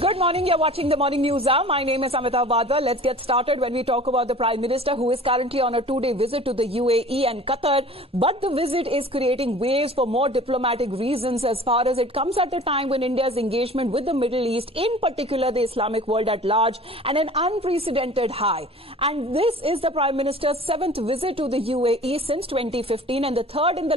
Good morning. You're watching the Morning News Hour. My name is Amita Vadra. Let's get started when we talk about the Prime Minister who is currently on a two-day visit to the UAE and Qatar. But the visit is creating waves for more diplomatic reasons as far as it comes at the time when India's engagement with the Middle East, in particular the Islamic world at large, and an unprecedented high. And this is the Prime Minister's 7th visit to the UAE since 2015 and the 3rd in the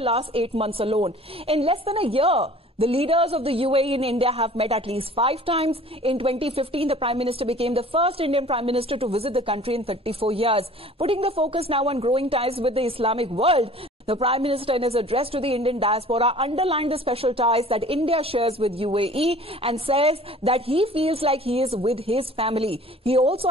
last 8 months alone. In less than a year, the leaders of the UAE and India have met at least 5 times. In 2015, the Prime Minister became the first Indian Prime Minister to visit the country in 34 years. Putting the focus now on growing ties with the Islamic world, the Prime Minister in his address to the Indian diaspora underlined the special ties that India shares with UAE and says that he feels like he is with his family. He also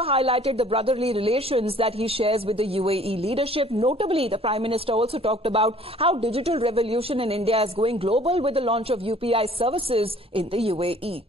highlighted the brotherly relations that he shares with the UAE leadership. Notably, the Prime Minister also talked about how digital revolution in India is going global with the launch of UPI services in the UAE.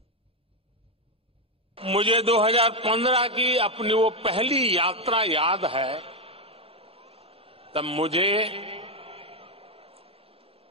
मुझे 2015 की अपनी वो पहली यात्रा याद है। तब मुझे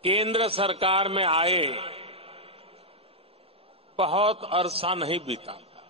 केंद्र सरकार में आए बहुत अरसा नहीं बीता था।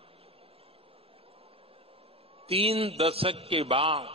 3 दशक के बाद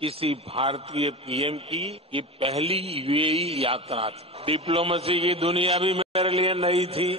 किसी भारतीय पीएम की ये पहली यूएई यात्रा थी। डिप्लोमेसी की दुनिया भी मेरे लिए नई थी।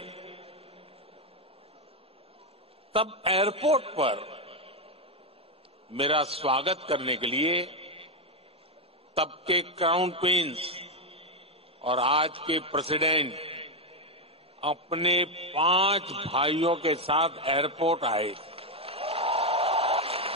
तब एयरपोर्ट पर मेरा स्वागत करने के लिए तब के क्राउन प्रिंस और आज के प्रेसिडेंट अपने 5 भाइयों के साथ एयरपोर्ट आए।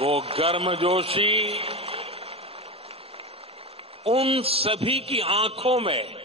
वो गर्मजोशी उन सभी की आंखों में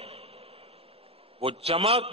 वो चमक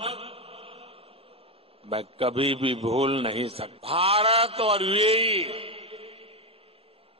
मैं कभी भी भूल नहीं सकता। भारत और यूएई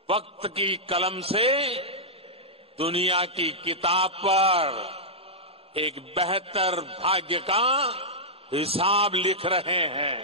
वक्त की कलम से दुनिया की किताब पर एक बेहतर भाग्य का हिसाब लिख रहे हैं।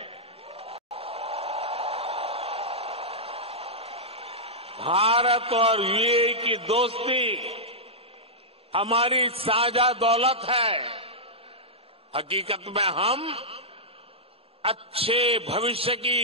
भारत और यूएई की दोस्ती हमारी साझा दौलत है। हकीकत में हम अच्छे भविष्य की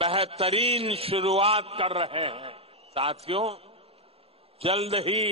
बेहतरीन शुरुआत कर रहे हैं। साथियों, जल्द ही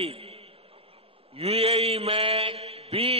यूएई में भी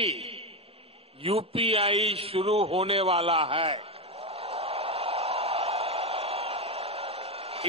यूपीआई शुरू होने वाला है।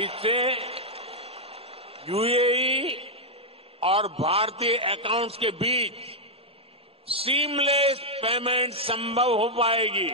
इससे यूएई और भारतीय अकाउंट्स के बीच सीमलेस पेमेंट संभव हो पाएगी।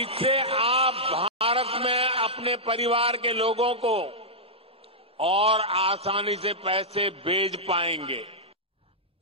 इससे आप भारत में अपने परिवार के लोगों को और आसानी से पैसे भेज पाएंगे।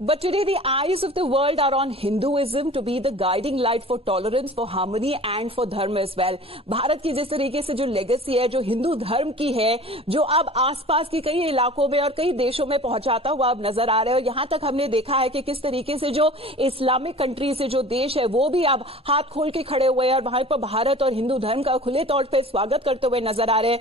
But today the eyes of the world are on Hinduism to be the guiding light for tolerance, for harmony and for dharma as well. Bharat की जिस तरीके से जो लेगेसी है, जो हिंदू धर्म की है, जो अब आसपास की कई इलाकों में और कई देशों में पहुंचाता हुआ अब नजर आ रहा है। और यहां तक हमने देखा है कि किस तरीके से जो इस्लामिक कंट्री से जो देश है वो भी अब हाथ खोल के खड़े हुए हैं और वहां पर भारत और हिंदू धर्म का खुले तौर पर स्वागत करते हुए नजर आ रहे हैं।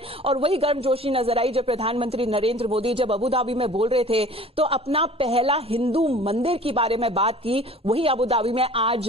और वही गर्मजोशी नजर आई जब प्रधानमंत्री नरेंद्र मोदी जब अबू धाबी में बोल रहे थे तो अपना पहला हिंदू मंदिर के बारे में बात की। वही अबू धाबी में आज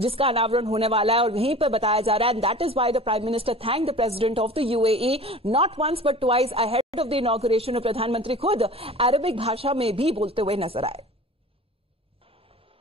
जिसका अनावरण होने वाला है और वहीं पर बताया जा रहा है, that is why the prime minister thank the president of the UAE not once but twice ahead of the inauguration. प्रधानमंत्री खुद अरबिक भाषा में भी बोलते हुए नजर आए।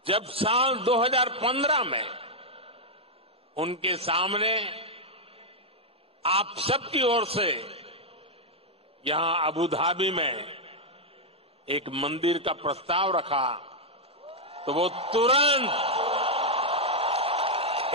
जब साल 2015 में उनके सामने आप सबकी ओर से यहां अबू धाबी में एक मंदिर का प्रस्ताव रखा तो वो तुरंत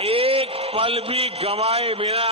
एक पल भी गंवाए बिना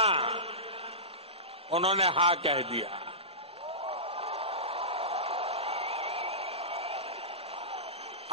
उन्होंने हाँ कह दिया।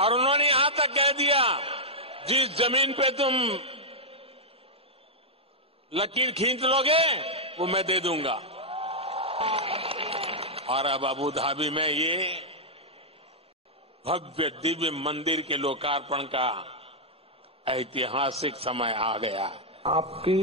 और उन्होंने यहां तक कह दिया, जिस जमीन पे तुम लकीर खींच लोगे वो मैं दे दूंगा। और अब अबू धाबी में ये भव्य दिव्य मंदिर के लोकार्पण का ऐतिहासिक समय आ गया। आपकी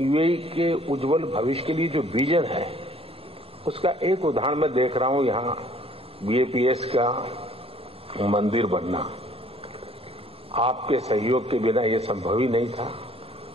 यूएई के उज्जवल भविष्य के लिए जो विजन है उसका एक उदाहरण मैं देख रहा हूं। यहां बीएपीएस का मंदिर बनना आपके सहयोग के बिना ये संभव ही नहीं था।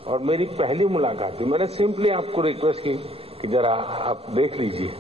और मेरी पहली मुलाकात थी। मैंने सिंपली आपको रिक्वेस्ट की कि जरा आप देख लीजिए,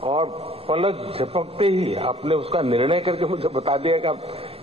और पलक झपकते ही आपने उसका निर्णय करके मुझे बता दिया कि आप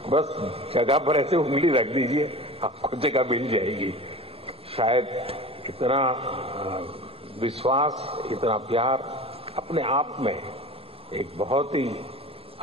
बस जगह पर ऐसे उंगली रख दीजिए, आपको जगह मिल जाएगी। शायद इतना विश्वास, इतना प्यार अपने आप में एक बहुत ही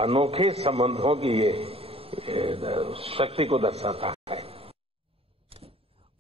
अनोखे संबंधों की ये शक्ति को दर्शाता है।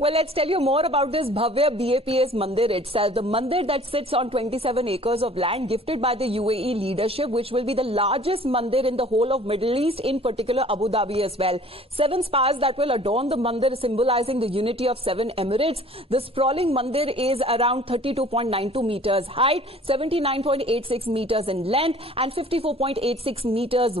Well, let's tell you more about this Bhavya BAPS Mandir itself. The mandir that sits on 27 acres of land gifted by the UAE leadership, which will be the largest mandir in the whole of Middle East, in particular Abu Dhabi as well. 7 spires that will adorn the mandir, symbolizing the unity of 7 emirates. The sprawling mandir is around 32.92 meters height, 79.86 meters in length, and 54.86 meters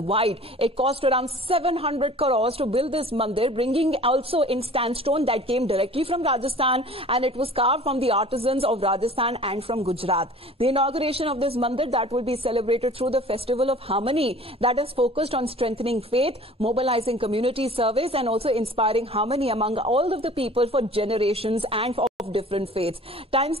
wide. It cost around 700 crores to build this mandir, bringing also in sandstone that came directly from Rajasthan, and it was carved from the artisans of Rajasthan and from Gujarat. The inauguration of this mandir that will be celebrated through the Festival of Harmony, that is focused on strengthening faith, mobilizing community service, and also inspiring harmony among all of the people for generations and of different faiths. Times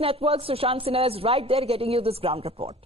Network's Sushant Sinha is right there getting you this ground report.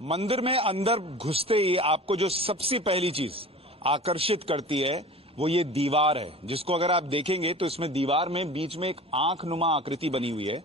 मंदिर में अंदर घुसते ही आपको जो सबसे पहली चीज आकर्षित करती है वो ये दीवार है, जिसको अगर आप देखेंगे तो इसमें दीवार में बीच में एक आंख नुमा आकृति बनी हुई है।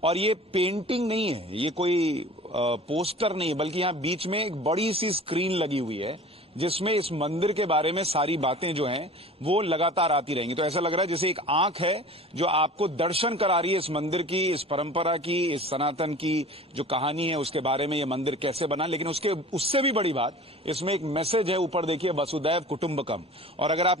और ये पेंटिंग नहीं है, ये कोई पोस्टर नहीं है, बल्कि यहाँ बीच में एक बड़ी सी स्क्रीन लगी हुई है, जिसमें इस मंदिर के बारे में सारी बातें जो हैं वो लगातार आती रहेंगी। तो ऐसा लग रहा है जैसे एक आंख है जो आपको दर्शन करा रही है इस मंदिर की, इस परंपरा की, इस सनातन की जो कहानी है उसके बारे में, ये मंदिर कैसे बना। लेकिन उससे भी बड़ी बात, इसमें एक मैसेज है। ऊपर देखिए वसुदैव कुटुंबकम, और अगर आप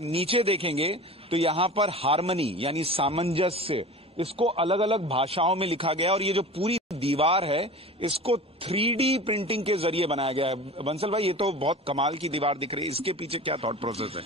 नीचे देखेंगे तो यहाँ पर हार्मनी यानी सामंजस्य, इसको अलग अलग भाषाओं में लिखा गया। और ये जो पूरी दीवार है इसको 3D प्रिंटिंग के जरिए बनाया गया है। बंसल भाई, ये तो बहुत कमाल की दीवार दिख रही है, इसके पीछे क्या थॉट प्रोसेस है?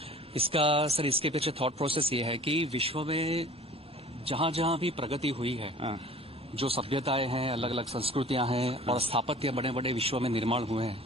इसके पीछे थॉट प्रोसेस ये है कि विश्व में जहां जहां भी प्रगति हुई है, जो सभ्यताएं हैं, अलग अलग संस्कृतियां हैं और स्थापत्य बड़े बड़े विश्व में निर्माण हुए हैं,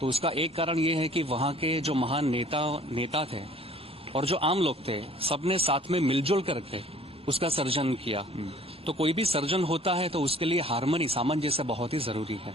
तो उसका एक कारण ये है कि वहां के जो महान नेता थे और जो आम लोग थे, सबने साथ में मिलजुल करके उसका सर्जन किया। तो कोई भी सर्जन होता है तो उसके लिए हार्मनी, सामंजस्य बहुत ही जरूरी है।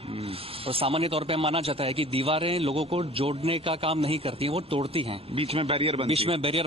और सामान्य तौर पे माना जाता है कि दीवारें लोगों को जोड़ने का काम नहीं करती, वो तोड़ती हैं, बीच में बैरियर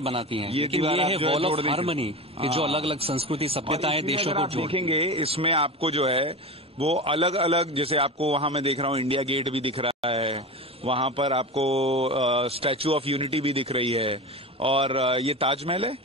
बनाती हैं। लेकिन ये है वॉल ऑफ हार्मनी कि जो अलग अलग संस्कृति, सभ्यताएं, देशों को जोड़ेंगे। इसमें आपको जो है वो अलग अलग, जैसे आपको वहां मैं देख रहा हूँ इंडिया गेट भी दिख रहा है, वहां पर आपको स्टैच्यू ऑफ यूनिटी भी दिख रही है, और ये ताजमहल है,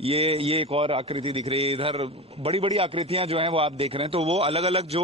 ये एक और आकृति दिख रही है। इधर बड़ी बड़ी आकृतियां जो हैं वो आप देख रहे हैं। तो वो अलग अलग जो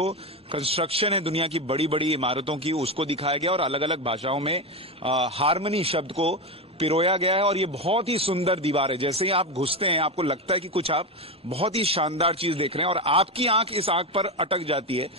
कंस्ट्रक्शन है दुनिया की बड़ी बड़ी इमारतों की, उसको दिखाया गया और अलग अलग भाषाओं में हार्मनी शब्द को पिरोया गया है। और ये बहुत ही सुंदर दीवार है। जैसे ही आप घुसते हैं आपको लगता है कि कुछ आप बहुत ही शानदार चीज देख रहे हैं और आपकी आंख इस आंख पर अटक जाती है।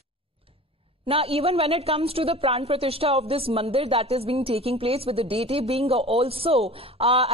Now, even when it comes to the Pran Pratishtha of this mandir that is being taking place, with the deity being also,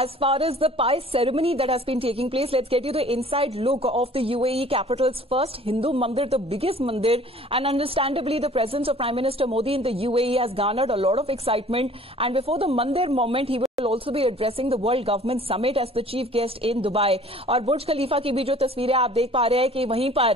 as far as the pious ceremony that has been taking place, let's get you the inside look of the UAE capital's first Hindu mandir, the biggest mandir, and understandably the presence of Prime Minister Modi in the UAE has garnered a lot of excitement. And before the mandir moment, he will also be addressing the World Government Summit as the chief guest in Dubai. और बुर्ज खलीफा की भी जो तस्वीरें आप देख पा रहे हैं कि वहीं पर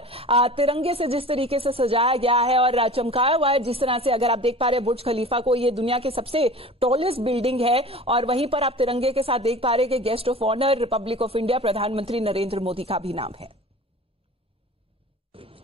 तिरंगे से जिस तरीके से सजाया गया है और चमकाया हुआ है, जिस तरह से अगर आप देख पा रहे हैं बुर्ज खलीफा को, ये दुनिया के सबसे टॉलेस्ट बिल्डिंग है। और वहीं पर आप तिरंगे के साथ देख पा रहे हैं कि guest of honour Republic of India प्रधानमंत्री नरेंद्र मोदी का भी नाम है।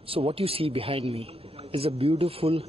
So what you see behind me is a beautiful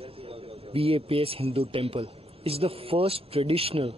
BAPS Hindu temple. It's the first traditional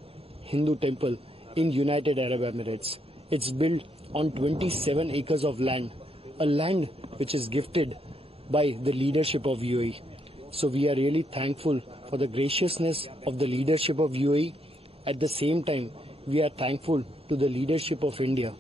Hindu temple in United Arab Emirates. It's built on 27 acres of land, a land which is gifted by the leadership of UAE. So we are really thankful for the graciousness of the leadership of UAE. At the same time, we are thankful to the leadership of India.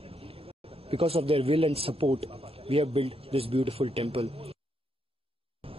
Because of their will and support, we have built this beautiful temple.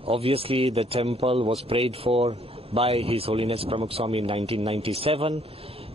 Obviously, the temple was prayed for by His Holiness Pramukh Swami in 1997.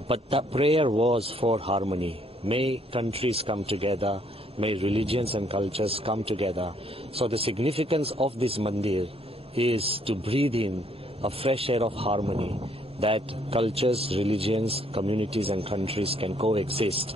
But that prayer was for harmony. May countries come together, may religions and cultures come together. So the significance of this mandir is to breathe in a fresh air of harmony, that cultures, religions, communities and countries can coexist.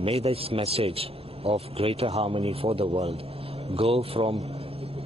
May this message of greater harmony for the world go from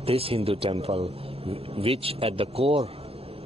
this Hindu temple, which at the core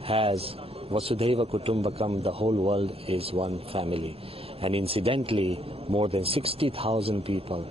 has Vasudhaiva Kutumbakam, the whole world is one family. And incidentally, more than 60,000 people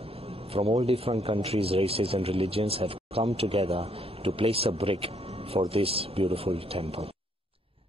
from all different countries, races and religions have come together to place a brick for this beautiful temple.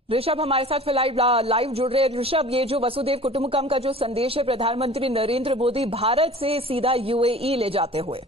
Rishabh हमारे साथ फिलहाल live जुड़ रहे हैं। ऋषभ, ये जो वसुधैव कुटुंबकम का जो संदेश है प्रधानमंत्री नरेंद्र मोदी भारत से सीधा यूएई ले जाते हुए,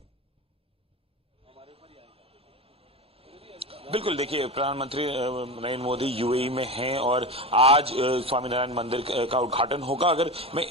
बिल्कुल, देखिए प्रधानमंत्री नरेंद्र मोदी यूएई में हैं और आज स्वामीनारायण मंदिर का उद्घाटन होगा। अगर मैं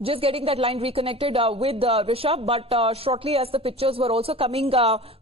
Just getting that line reconnected with Rishabh, but shortly as the pictures were also coming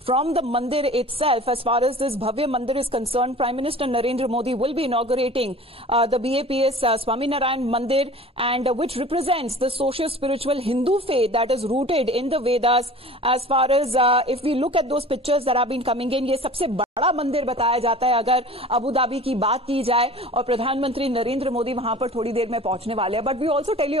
from the mandir itself, as far as this Bhavya Mandir is concerned, Prime Minister Narendra Modi will be inaugurating the BAPS Swaminarayan Mandir, and which represents the socio-spiritual Hindu faith that is rooted in the Vedas. As far as if we look at those pictures that have been coming in, ये सबसे बड़ा मंदिर बताया जाता है अगर Abu Dhabi की बात की जाए, और प्रधानमंत्री नरेंद्र मोदी वहां पर थोड़ी देर में पहुंचने वाले हैं। But we also tell you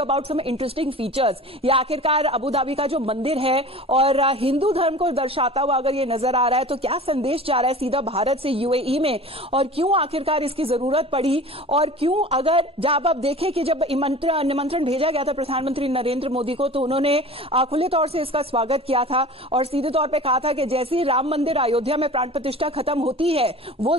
about some interesting features. ये आखिरकार अबू धाबी का जो मंदिर है और हिंदू धर्म को दर्शाता हुआ अगर ये नजर आ रहा है, तो क्या संदेश जा रहा है सीधा भारत से यूएई में, और क्यों आखिरकार इसकी जरूरत पड़ी, और क्यों अगर जब आप देखें कि जब निमंत्रण भेजा गया था प्रधानमंत्री नरेंद्र मोदी को, तो उन्होंने खुले तौर से इसका स्वागत किया था और सीधे तौर पर कहा था कि जैसे ही राम मंदिर अयोध्या में प्राण प्रतिष्ठा खत्म होती है वो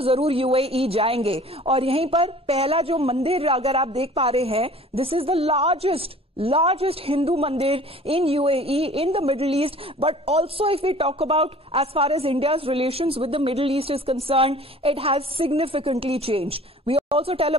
जरूर यूएई जाएंगे। और यहीं पर पहला जो मंदिर अगर आप देख पा रहे हैं, this is the largest Hindu mandir in UAE, in the Middle East. But also if we talk about as far as India's relations with the Middle East is concerned, it has significantly changed. We also tell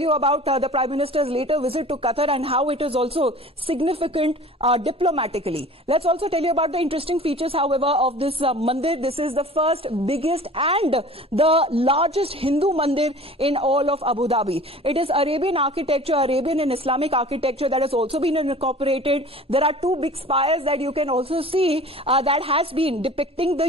you about the Prime Minister's later visit to Qatar and how it is also significant diplomatically. Let's also tell you about the interesting features, however, of this mandir. This is the first, biggest and the largest Hindu mandir in all of Abu Dhabi. It is Arabian architecture, Arabian and Islamic architecture that has also been incorporated. There are two big spires that you can also see that has been depicting the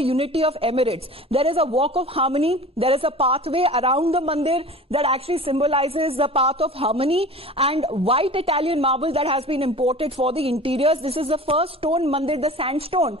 unity of Emirates. There is a walk of harmony. There is a pathway around the mandir that actually symbolizes the path of harmony, and white Italian marble that has been imported for the interiors. This is the first stone mandir, the sandstone,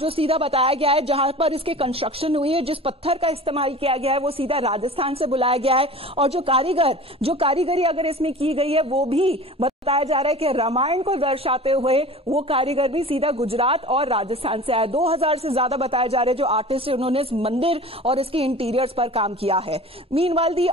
जो सीधा बताया गया है जहां पर इसके construction हुई है। जिस पत्थर का इस्तेमाल किया गया है वो सीधा राजस्थान से बुलाया गया है, और जो कारीगरी अगर इसमें की गई है वो भी बताया जा रहा है कि रामायण को दर्शाते हुए वो कारीगर भी सीधा गुजरात और राजस्थान से आए। 2000 से ज्यादा बताया जा रहा है जो आर्टिस्ट है, उन्होंने इस मंदिर और इसके इंटीरियर्स पर काम किया है। Meanwhile, the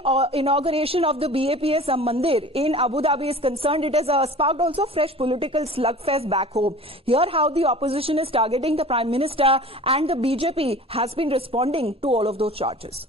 inauguration of the BAPS Mandir in Abu Dhabi is concerned, it has sparked also fresh political slugfest back home. Here how the opposition is targeting the Prime Minister and the BJP has been responding to all of those charges.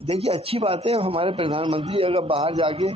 देखिए, अच्छी बात है, हमारे प्रधानमंत्री अगर बाहर जाके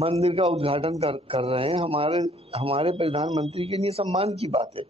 मंदिर का उद्घाटन कर रहे हैं, हमारे प्रधानमंत्री के लिए सम्मान की बात है,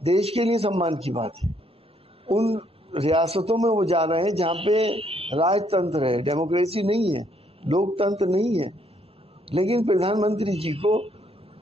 देश के लिए सम्मान की बात है। उन रियासतों में वो जा रहे हैं जहाँ पे राजतंत्र है, डेमोक्रेसी नहीं है, लोकतंत्र नहीं है। लेकिन प्रधानमंत्री जी को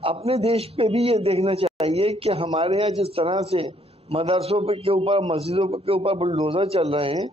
अपने देश पे भी ये देखना चाहिए कि हमारे यहाँ जिस तरह से मदरसों के ऊपर, मस्जिदों के ऊपर बुलडोजर चल रहे हैं,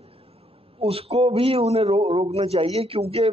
उसको भी उन्हें रोकना चाहिए, क्योंकि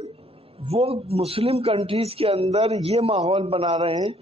वो मुस्लिम कंट्रीज के अंदर ये माहौल बना रहे हैं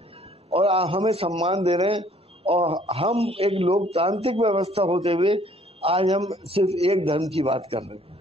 और हमें सम्मान दे रहे हैं, और हम एक लोकतांत्रिक व्यवस्था होते हुए आज हम सिर्फ एक धर्म की बात कर रहे हैं।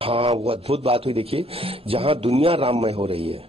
हाँ, वो अद्भुत बात हुई। देखिए, जहाँ दुनिया राममय हो रही है,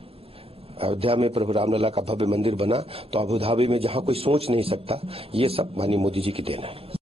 अयोध्या में प्रभु रामलला का भव्य मंदिर बना, तो अबू धाबी में जहाँ कोई सोच नहीं सकता, ये सब माननीय मोदी जी की देन है।